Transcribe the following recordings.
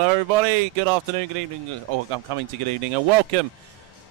Hello everybody, good afternoon, good evening, I'm coming to good evening, and welcome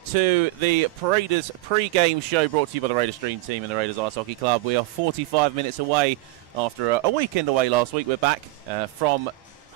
to the Raiders pre-game show brought to you by the Raiders Dream Team and the Raiders Ice Hockey Club. We are 45 minutes away after a weekend away last week. We're back from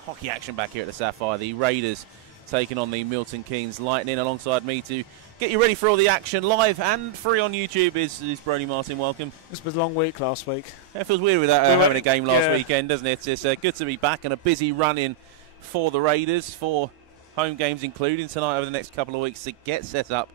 hockey action back here at the Sapphire. The Raiders taking on the Milton Keynes Lightning. Alongside me to get you ready for all the action live and free on YouTube is Brony Martin. Welcome. This was a long week last week. It feels weird without having a game last weekend, doesn't it? It's good to be back and a busy run-in for the Raiders, for home games including tonight over the next couple of weeks to get set up,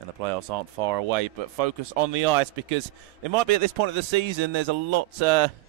and the playoffs aren't far away. But focus on the ice, because it might be at this point of the season there's a lot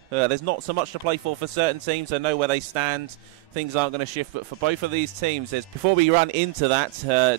there's not so much to play for certain teams. They know where they stand. Things aren't going to shift, but for both of these teams, before we run into that,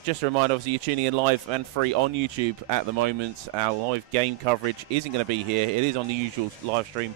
just a reminder, obviously you're tuning in live and free on YouTube at the moment. Our live game coverage isn't going to be here. It is on the usual live stream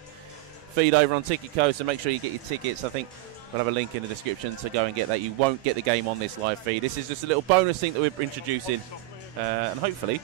feed over on Ticketco, so make sure you get your tickets. I think we'll have a link in the description to go and get that. You won't get the game on this live feed. This is just a little bonus thing that we're introducing, and hopefully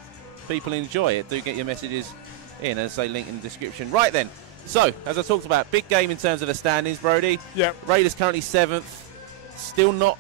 people enjoy it. Do get your messages in, as I say, link in the description. Right then, so as I talked about, big game in terms of the standings, Brody. Yeah. Raiders currently 7th, still not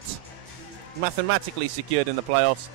mathematically secured in the playoffs.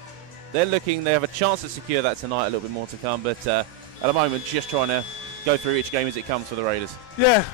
They have a chance to secure that tonight. A little bit more to come, but at the moment, just trying to go through each game as it comes for the Raiders. Yeah.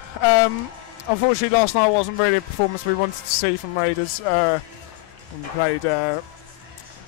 Unfortunately, last night wasn't really a performance we wanted to see from Raiders. When we played, who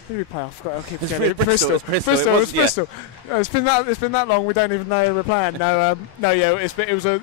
did we play? I forgot. I keep forgetting. Bristol. It was Bristol. It's been that long. We don't even know we're playing. It was a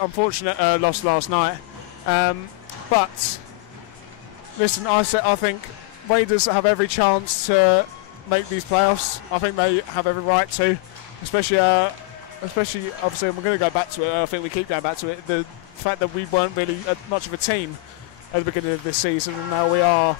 unfortunate loss last night. But listen, I think Raiders have every chance to make these playoffs. I think they have every right to, especially obviously, we're going to go back to it. I think we keep going back to it. The fact that we weren't really much of a team at the beginning of this season, and now we are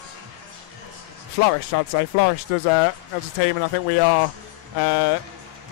flourished, I'd say. Flourished as a team, and I think we are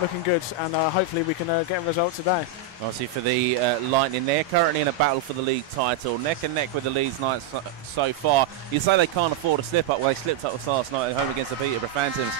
looking good, and hopefully we can get a result today. Obviously for the Lightning, they're currently in a battle for the league title, neck and neck with the Leeds Knights so far. You say they can't afford a slip-up. Well, they slipped up last night at home against the Peterborough Phantoms.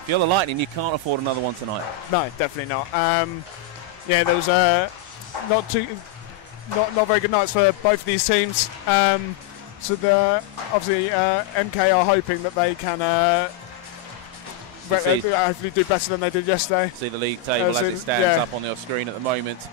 If you're the Lightning, you can't afford another one tonight. No, definitely not. There was not very good nights for both of these teams. So obviously MK are hoping that they can hopefully do better than they did yesterday. See the league table as it stands up on your screen at the moment.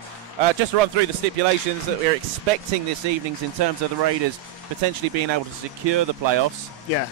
Just to run through the stipulations that we're expecting this evening in terms of the Raiders potentially being able to secure the playoffs. Yeah.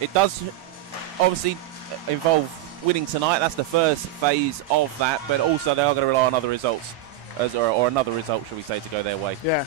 It does obviously involve winning tonight. That's the first phase of that, but also they are going to rely on other results, or another result, shall we say, to go their way. Yeah.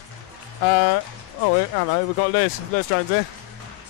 I don't know. We've got Lewis Jones here.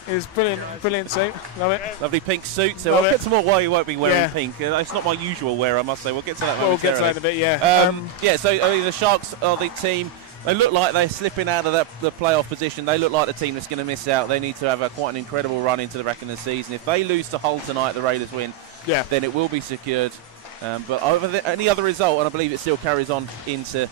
He's brilliant suit. Love it. Lovely pink suit. So we'll get to more why you won't be wearing pink. It's not my usual wear, I must say. We'll get to that momentarily. We'll get to that in a bit, yeah. So the Sharks are the team. They look like they're slipping out of the playoff position. They look like the team that's going to miss out. They need to have quite an incredible run into the back of the season. If they lose to Hull tonight, the Raiders win, then it will be secured. But over any other result, and I believe it still carries on into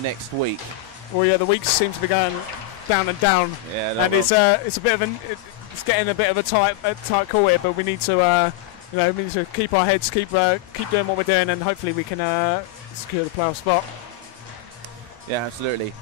next week. Well, yeah, the weeks seem to be going down and down. Yeah, and it's a bit of it's getting a bit of a tight call here. But we need to we need to keep our heads, keep doing what we're doing, and hopefully we can secure the playoff spot. Yeah, absolutely.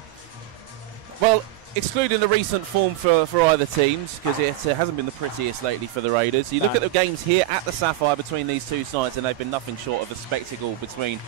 Well, excluding the recent form for either teams, because it hasn't been the prettiest lately for the Raiders. You look at the games here at the Sapphire between these two sides, and they've been nothing short of a spectacle between.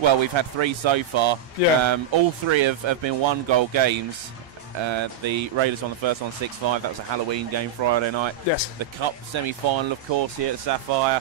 Well, we've had 3 so far. Yeah. All 3 have been 1-goal games. The Raiders won the first one 6-5. That was a Halloween game Friday night. Yes. The Cup semi-final, of course, here at the Sapphire.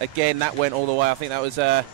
Again, that went all the way. I think that was was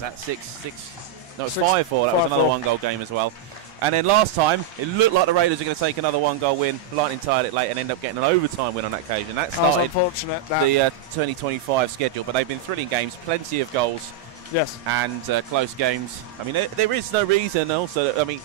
that 6-6? No, it was 5-4. That was another 1-goal game as well. And then last time, it looked like the Raiders are going to take another 1-goal win. Lightning tied it late and end up getting an overtime win on that occasion. That started unfortunate, the 2025 schedule. But they've been thrilling games, plenty of goals. Yes. And close games. I mean, there is no reason also. I mean,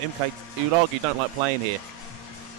MK, you'd argue, don't like playing here.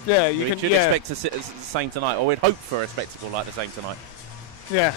Yeah, you should expect to sit the same tonight, or we'd hope for a spectacle like the same tonight. Yeah.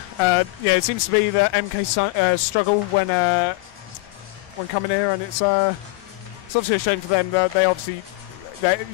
It seems to be the MK struggle when coming here, and it's obviously a shame for them.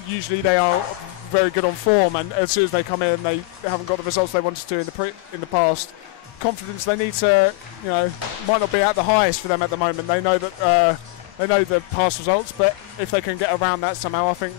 Usually they are very good on form, and as soon as they come in, they haven't got the results they wanted to in the past. Confidence they need to, might not be at the highest for them at the moment. They know that the past results, but if they can get around that somehow, I think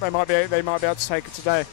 they might be able to take it today.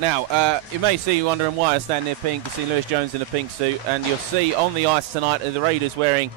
Now, you may see you wondering why I stand near pink. You've seen Lewis Jones in a pink suit, and you'll see on the ice tonight the Raiders wearing,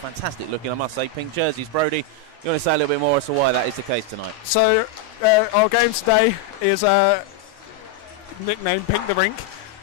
fantastic looking, I must say, pink jerseys. Brodie, you want to say a little bit more as to why that is the case tonight? So, our game today is nicknamed Pink the Rink.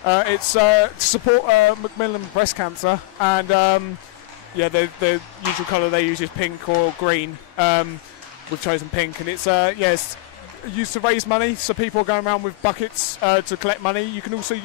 It's to support Macmillan breast cancer, and the usual colour they use is pink or green. We've chosen pink, and it's it's used to raise money, so people are going around with buckets to collect money. You can also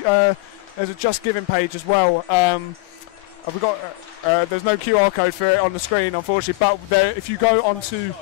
there's a Just Giving page as well. Have we got? There's no QR code for it on the screen, unfortunately. But if you go onto,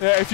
I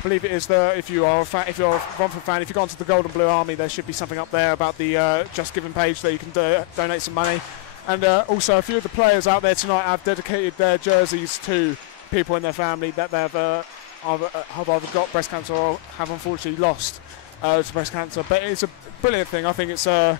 believe it is if you're a Romford fan, if you go onto the Gold and Blue Army, there should be something up there about the Just Giving page that you can donate some money. And also, a few of the players out there tonight have dedicated their jerseys to people in their family that they've either got breast cancer or have unfortunately lost to breast cancer. But it's a brilliant thing. I think it's a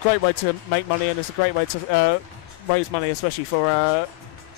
great way to make money, and it's a great way to raise money, especially for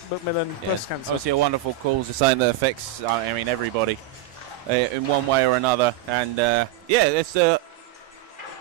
Macmillan breast cancer. Obviously, a wonderful cause. It's something that affects, everybody in one way or another. And let's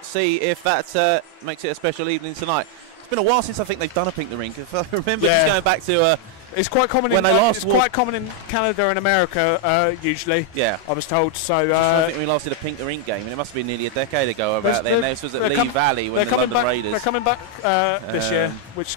see if that makes it a special evening tonight. It's been a while since I think they've done a Pink the Rink. If I remember, just going back to it's quite common. Quite common in Canada and America usually. Yeah, I was told. So I think we last did a Pink the Rink game, and it must have been nearly a decade ago about then. This was at Lee Valley when the London Raiders. They're coming back this year, which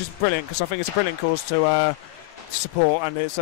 is brilliant, because I think it's a brilliant cause to support, and it's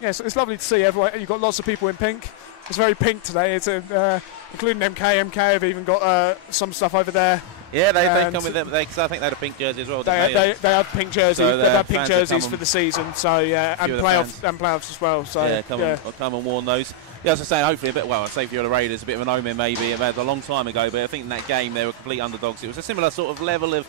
it's lovely to see everyone. You've got lots of people in pink. It's very pink today. It's including MK. MK have even got some stuff over there. Yeah, they come with them. Cause I think they had a pink jersey as well. They had pink jerseys. So they had pink jerseys for the season. So and playoffs as well. So I'll come and warn those. Yeah, as I say, hopefully I say for the Raiders, a bit of an omen maybe. It was a long time ago, but I think in that game they were complete underdogs. It was a similar sort of level of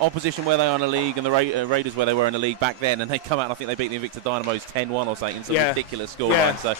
opposition where they are in the league, and the Raiders where they were in the league back then, and they come out and I think they beat the Invicta Dynamos 10-1 or something. Some ridiculous scoreline. So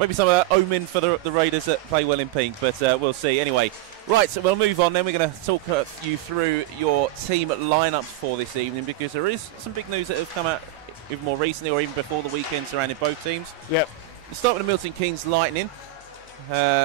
maybe some of that omen for the Raiders that play well in pink, but we'll see. Anyway, right, so we'll move on then. We're going to talk you through your team lineups for this evening, because there is some big news that have come out even more recently or even before the weekend surrounding both teams. Yep. We'll start with the Milton Keynes Lightning,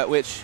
which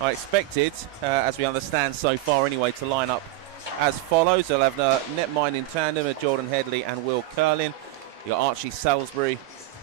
I expected, as we understand so far anyway, to line up as follows. They'll have Netmine in tandem with Jordan Headley and Will Curlin. You've got Archie Salisbury,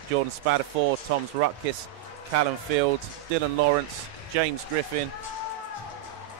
Jordan Spadafor, Toms Rutkiss, Callum Field, Dylan Lawrence, James Griffin,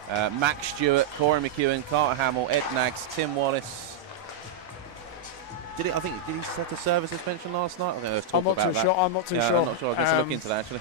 Max Stewart, Corey McEwen, Carter Hamill, Ed Naggs, Tim Wallace. Did he set a service suspension last night? I'm not too sure. I'm not sure. I guess I'll look into that actually.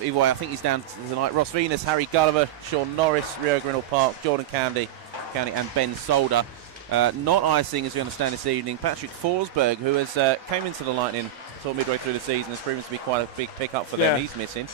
Either way, I think he's down tonight. Ross Venus, Harry Gulliver, Sean Norris, Rio Grinnell Park, Jordan County, and Ben Solder. Not icing, as we understand this evening, Patrick Forsberg, who has came into the Lightning sort of midway through the season, has proven to be quite a big pickup for them. He's missing.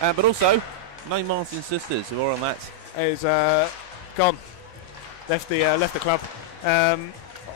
But also, no Martin sisters who are on that. Is gone. Left the club.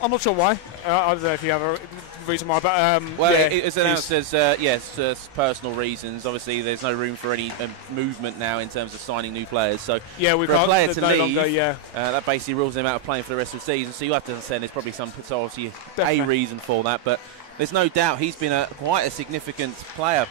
I'm not sure why. I don't know if you have a reason why, but it's announced as personal reasons. Obviously, there's no room for any movement now in terms of signing new players. So we've for a player to leave, longer, that basically rules him out of playing for the rest of the season. So you have to understand there's probably obviously a reason for that, but there's no doubt he's been quite a significant player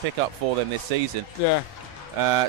pick-up for them this season. Yeah.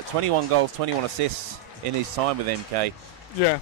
21 goals, 21 assists in his time with MK. Yeah.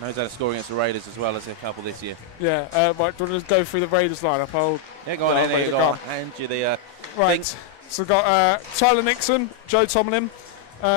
Knows how to score against the Raiders as well as a couple this year. Yeah, right, do you want to go through the Raiders lineup? Go on, there you go. Hand you the right, thing. So we've got Tyler Nixon, Joe Tomlin,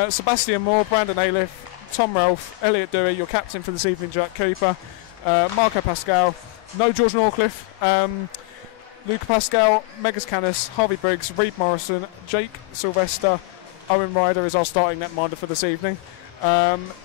Sebastian Moore, Brandon Aliff, Tom Ralph, Elliot Dewey, your captain for this evening, Jack Cooper, Marco Pascal, no George Norcliffe, Luke Pascal, Megas Canis, Harvey Briggs, Reed Morrison, Jake Sylvester, Owen Ryder is our starting netminder for this evening.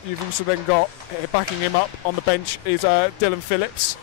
You've also then got, backing him up on the bench is Dylan Phillips.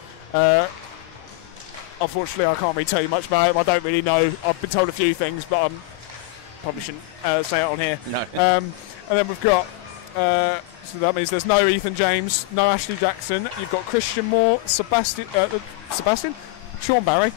Unfortunately, I can't really tell you much about him. I don't really know. I've been told a few things, but I probably shouldn't say it on here. No. And then we've got, so that means there's no Ethan James, no Ashley Jackson. You've got Christian Moore, Sebastian? Sean Barry.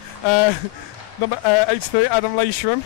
Number 83, Adam Leishram.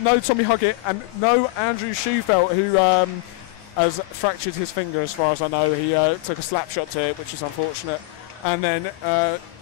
No Tommy Huggett, and no Andrew Schufelt, who has fractured his finger as far as I know. He took a slap shot to it, which is unfortunate. and then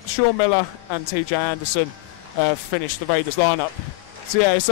Sean Miller and TJ Anderson finished the Raiders lineup. So yeah, it's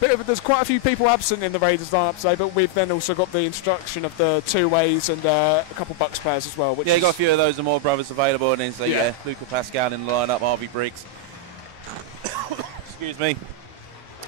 there's quite a few people absent in the Raiders lineup today, but we've then also got the introduction of the two-ways and a couple Bucks players as well. You got a few of those Moore brothers available, and then so Luca Pascal in the lineup, Harvey Briggs. Excuse me.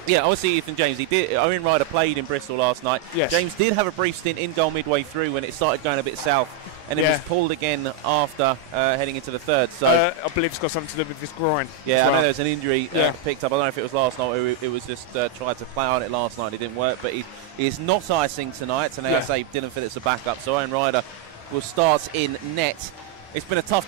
Yeah, obviously Ethan James. Owen Ryder played in Bristol last night. Yes. James did have a brief stint in goal midway through when it started going a bit south, and it was pulled again after heading into the third. So I believe it's got something to do with his groin. Yeah, I know there was an injury picked up. I don't know if it was last night or it was just tried to play on it last night. It didn't work, but he is not icing tonight. So now I say Dylan Phillips a backup. So Owen Ryder will start in net. It's been a tough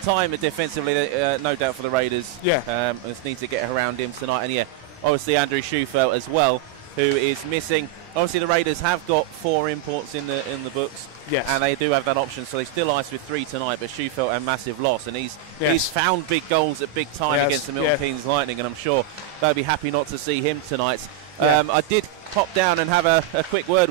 time defensively, no doubt, for the Raiders. Yeah. Just need to get around him tonight. And obviously Andrew Schufelt as well, who is missing. Obviously the Raiders have got 4 imports in the books. Yes. And they do have that option, so they still ice with 3 tonight, but Schufelt a massive loss, and he's found big goals at big time against the Milton Keynes Lightning, and I'm sure they'll be happy not to see him tonight. I did pop down and have a quick word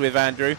with Andrew,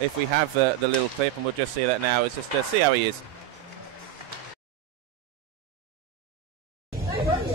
if we have the little clip, and we'll just see that now. It's just see how he is.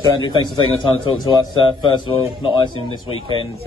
So Andrew, thanks for taking the time to talk to us. First of all, not icing this weekend.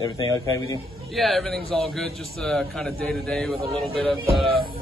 Everything okay with you? Yeah, everything's all good. Just kind of day-to-day with a little bit of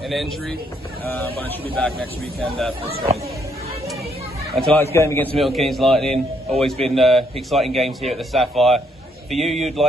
an injury, but I should be back next weekend for the strength. And tonight's game against the Milton Keynes Lightning, always been exciting games here at the Sapphire. For you, for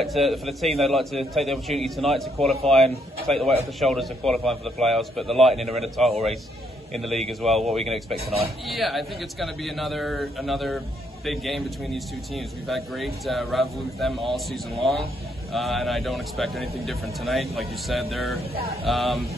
the team, they'd like to take the opportunity tonight to qualify and take the weight off the shoulders of qualifying for the playoffs, but the Lightning are in a title race in the league as well. What are we going to expect tonight? Yeah, I think it's going to be another big game between these two teams. We've had great rivalry with them all season long, and I don't expect anything different tonight. Like you said, they're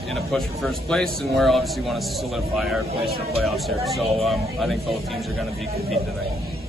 in a push for first place, and we obviously want to solidify our place in the playoffs here. So I think both teams are going to compete tonight.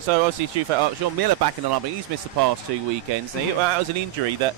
So obviously Sean Miller back in the lineup. He's missed the past 2 weekends. Now, that was an injury that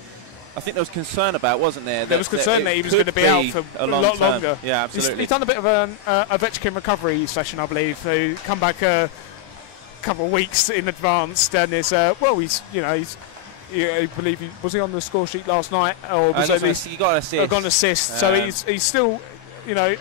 I think there was concern about, wasn't there? There was concern that he was going to be out for a lot longer. Yeah, absolutely. He's done a bit of an Ovechkin recovery session, I believe. So come back a couple of weeks in advance, and is I believe was he on the score sheet last night, or was he got an assist? Got an assist. So he's still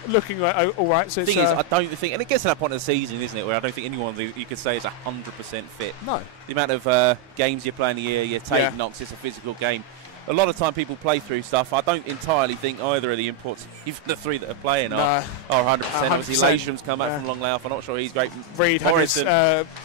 looking like all right. So the thing is, I don't think, and it gets to that point of the season, isn't it, where I don't think anyone you could say is 100% fit. No. The amount of games you play in a year, your tape knocks, it's a physical game. A lot of time people play through stuff. I don't entirely think either of the imports, even the 3 that are playing, are 100%. Obviously, Lasham's come back from long layoff. I'm not sure he's great. Reed Morrison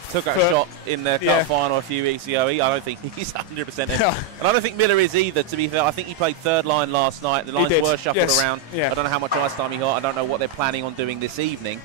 took that shot in the cup final a few weeks ago. I don't think he's 100%. And I don't think Miller is either, to be fair. I think he played third line last night. The lines were shuffled around. I don't know how much ice time he got. I don't know what they're planning on doing this evening.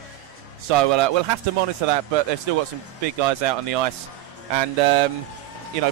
So we'll have to monitor that, but they've still got some big guys out on the ice. And,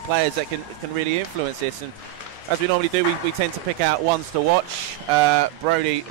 players that can really influence this. And as we normally do, we tend to pick out ones to watch. Brody,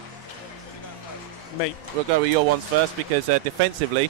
mate, we'll go with your ones first, because defensively,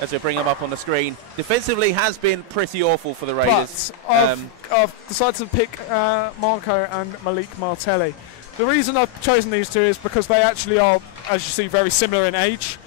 as we bring them up on the screen, defensively has been pretty awful for the Raiders. But I've decided to pick Marco and Malik Martelli. The reason I've chosen these two is because they actually are, as you see, very similar in age.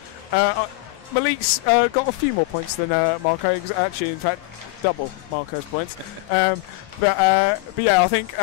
Malik's got a few more points than Marco, actually, in fact, double Marco's points. But yeah, I think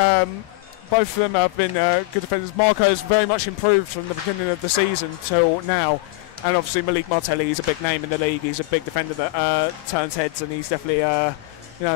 both of them have been good defenders. Marco's very much improved from the beginning of the season till now, and obviously Malik Martelli is a big name in the league. He's a big defender that turns heads, and he's definitely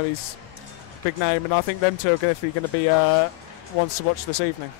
he's a big name. And I think them two are definitely going to be ones to watch this evening.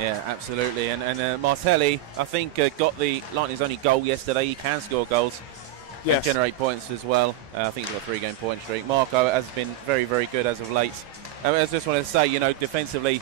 Yeah, absolutely. And Martelli, I think, got the Lightning's only goal yesterday. He can score goals. And generate points as well. I think he's got a 3-game point streak. Marco has been very, very good as of late. I just want to say, defensively,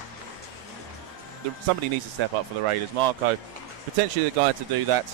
somebody needs to step up for the Raiders. Marco, potentially the guy to do that.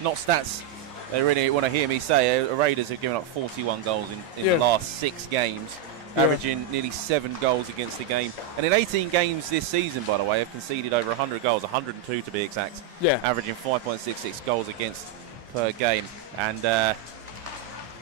Not stats they really want to hear me say. The Raiders have given up 41 goals in the last 6 games, averaging nearly 7 goals against the game. And in 18 games this season, by the way, have conceded over 100 goals, 102 to be exact. Averaging 5.66 goals against per game. And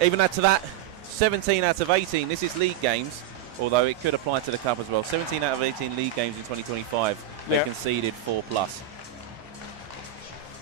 even add to that, 17 out of 18, this is league games, although it could apply to the cup as well. 17 out of 18 league games in 2025, they conceded 4+.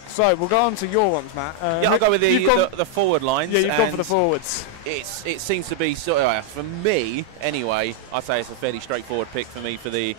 So we'll go on to your ones, Matt. I'll go with the forward lines. Yeah, you've gone for the forwards. It seems to be, for me anyway, I'd say it's a fairly straightforward pick for me for the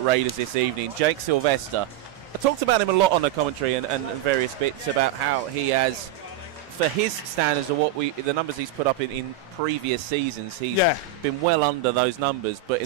Raiders this evening. Jake Sylvester. I talked about him a lot on the commentary and various bits about how he has, for his standards of the numbers he's put up in previous seasons, he's been well under those numbers. But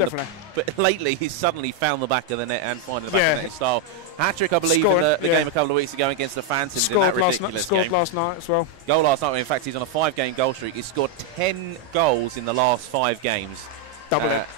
but lately he's suddenly found the back of the net and finding the back of the net style. Hat-trick, I believe, in the game a couple of weeks ago against the Phantoms in that ridiculous game. Scored last night as well. Goal last night. In fact, he's on a 5-game goal streak. He's scored 10 goals in the last 5 games.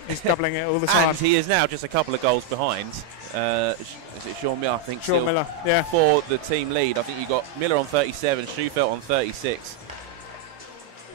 He's doubling it all the time. And he is now just a couple of goals behind. Is it Sean Miller? I think Sean Miller, yeah. For the team lead. I think you got Miller on 37, Schufelt on 36,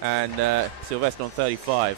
and Sylvester on 35.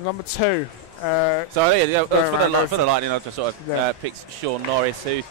Number 2. For the Lightning, I just sort of picked Sean Norris, who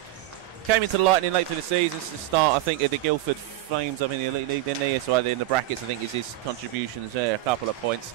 came into the Lightning late through the season to start, I think, at the Guildford Flames up in the Elite League, didn't he? So in the brackets, I think, is his contributions there, a couple of points.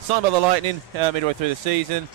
Signed by the Lightning midway through the season.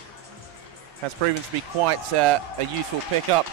Has proven to be quite a useful pickup.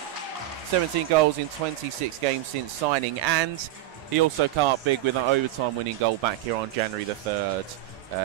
17 goals in 26 games since signing, and he also came up big with an overtime winning goal back here on January the 3rd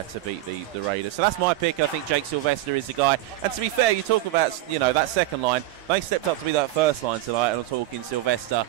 to beat the Raiders. So that's my pick. I think Jake Sylvester is the guy. And to be fair, you talk about that second line. They stepped up to be that first line tonight, and I'm talking Sylvester,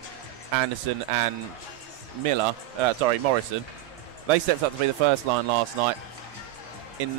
Anderson, and Morrison. They stepped up to be the first line last night. In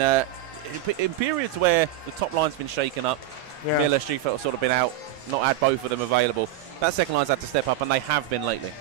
periods where the top line's been shaken up, Miller, Schufelt have sort of been out, not had both of them available. That second line's had to step up, and they have been lately.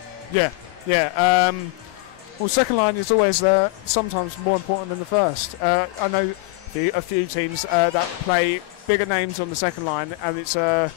Well, second line is always sometimes more important than the first. I know a few teams that play bigger names on the second line, and it's a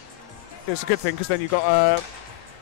good thing, because then you've got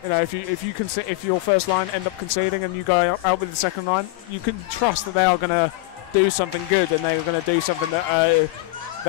if your first line end up conceding and you go out with the second line, you can trust that they are going to do something good, and they're going to do something that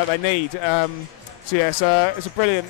they need. It's a brilliant.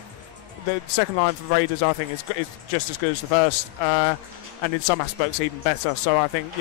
The second line for Raiders, I think, is just as good as the first, and in some aspects even better. So I think,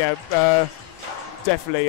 definitely.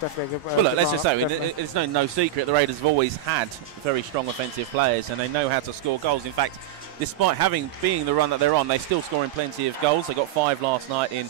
Definitely. Well, look, let's just say it's no secret the Raiders have always had very strong offensive players, and they know how to score goals. In fact, despite being the run that they're on, they're still scoring plenty of goals. They got 5 last night in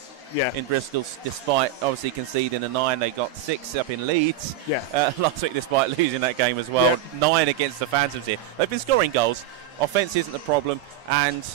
Bristol, despite obviously conceding a 9. They got 6 up in Leeds last week, despite losing that game as well. 9 against the Phantoms here. They've been scoring goals. Offence isn't the problem, and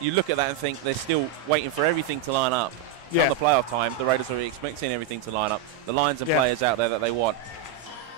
you look at that and think they're still waiting for everything to line up. On the playoff time, the Raiders are expecting everything to line up. The lines and players out there that they want.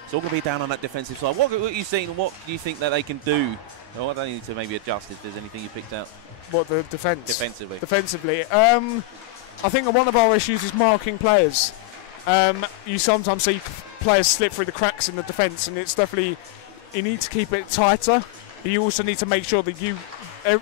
It's all going to be down on that defensive side. What are you seeing? What do you think that they can do? Well, I need to maybe adjust if there's anything you picked out. What, the defence? Defensively. Defensively. I think one of our issues is marking players. You sometimes see players slip through the cracks in the defence, and it's definitely, you need to keep it tighter, but you also need to make sure that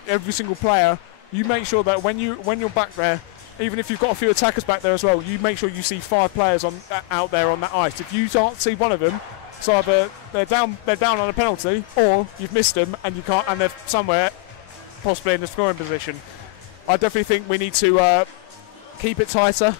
every single player, you make sure that when you're back there, even if you've got a few attackers back there as well, you make sure you see 5 players out there on that ice. If you can't see one of them, it's either they're down on a penalty, or you've missed them and they're somewhere possibly in the scoring position. I definitely think we need to keep it tighter,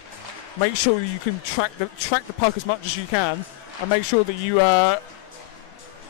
make sure you can track the puck as much as you can, and make sure that you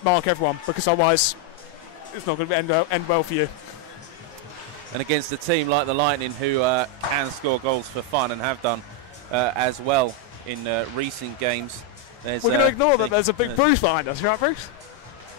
mark everyone, because otherwise it's not going to end well for you. And against a team like the Lightning, who can score goals for fun and have done as well in recent games. We're going to ignore that there's a big Bruce behind us, right, Bruce?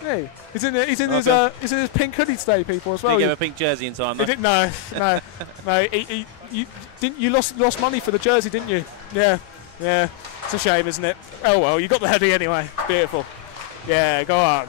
Yeah, he's in his pink hoodie today, people, as well. Did he get a pink jersey in time, though? No. You lost money for the jersey, didn't you? Yeah. It's a shame, isn't it? Oh well, you got the hoodie anyway. Beautiful. Yeah, go on.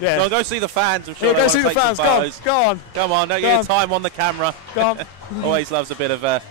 Yeah. So go see the fans. I'm sure go see the fans. Go on. Come on, don't get time on the camera. Go on. Always loves a bit of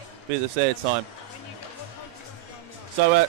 sad time. So,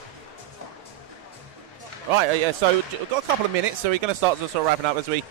so we've got a couple of minutes, so we're going to start sort of wrapping up as we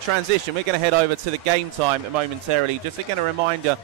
transition. We're going to head over to the game time momentarily. Just again a reminder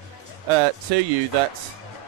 to you that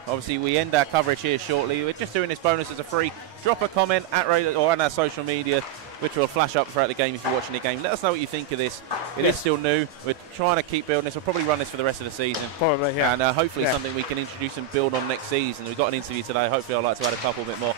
obviously we end our coverage here shortly. We're just doing this bonus as a free. Drop a comment at Radio or on our social media, which will flash up throughout the game if you're watching the game. Let us know what you think of this. It is still new. We're trying to keep building this. We'll probably run this for the rest of the season. Probably, yeah. And hopefully something we can introduce and build on next season. We've got an interview today. Hopefully I'd like to add a couple bit more.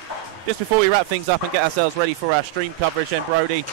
Just before we wrap things up and get ourselves ready for our stream coverage, then Brody,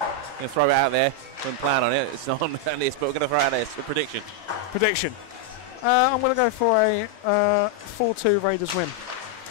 I'm going to throw it out there. Didn't plan on it. It's not on this, but we're going to throw it out there. It's a prediction. I'm going to go for a 4-2 Raiders win.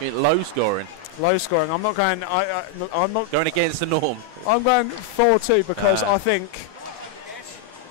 Low scoring. Low scoring. I'm not going. I'm not going against the norm. I'm going 4-2 because I think.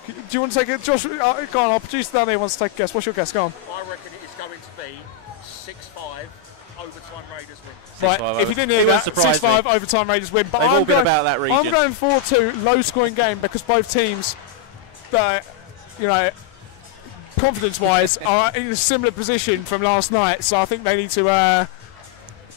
Do you want to take it, Josh? Go on. Our producer down here wants to take a guess. What's your guess? Go on. I reckon it is going to be 6-5 overtime Raiders win. Right. If you didn't hear that, 6-5 overtime Raiders win. But they've all been about that region. I'm going 4-2 low scoring game because both teams, you know, confidence-wise, are in a similar position from last night. So I think they need to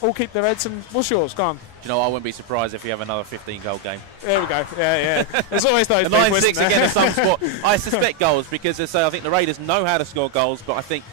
all keep their heads. And what's yours? Go on. Do you know what? I wouldn't be surprised if we have another 15-goal game. There we go. Yeah. There's always those. 9-6 against some spot. I suspect goals because, as I say, I think the Raiders know how to score goals, but I think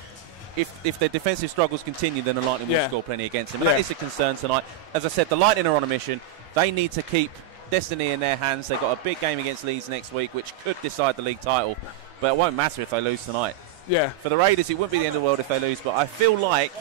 if their defensive struggles continue, then the Lightning will score plenty against them. And that is a concern tonight. As I said, the Lightning are on a mission. They need to keep destiny in their hands. They've got a big game against Leeds next week, which could decide the league title. But it won't matter if they lose tonight. Yeah. For the Raiders, it wouldn't be the end of the world if they lose. But I feel like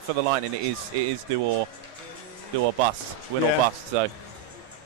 for the Lightning, it is do or bust, win or bust. So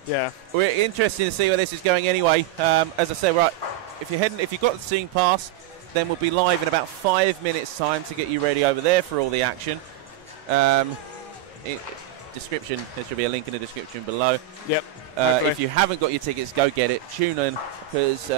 yeah, we're interested to see where this is going. Anyway, as I said, right, if you've got the seeing pass, then we'll be live in about 5 minutes' time to get you ready over there for all the action. Description, there should be a link in the description below. Yep. If you haven't got your tickets, go get it. Tune in because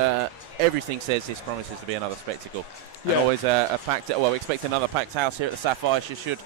everything says this promises to be another spectacle. And always a packed. Well, we expect another packed house here at the Sapphire. Should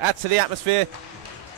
add to the atmosphere.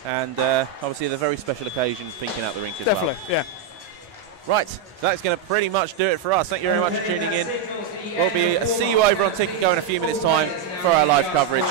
And obviously, the very special occasion, pinking out the rink as well. Definitely, yeah. Right, so that's going to pretty much do it for us. Thank you very much for tuning in. We'll see you over on Ticket Go in a few minutes' time for our live coverage.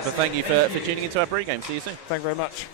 So thank you for tuning into our pre-game. See you soon. Thank you very much.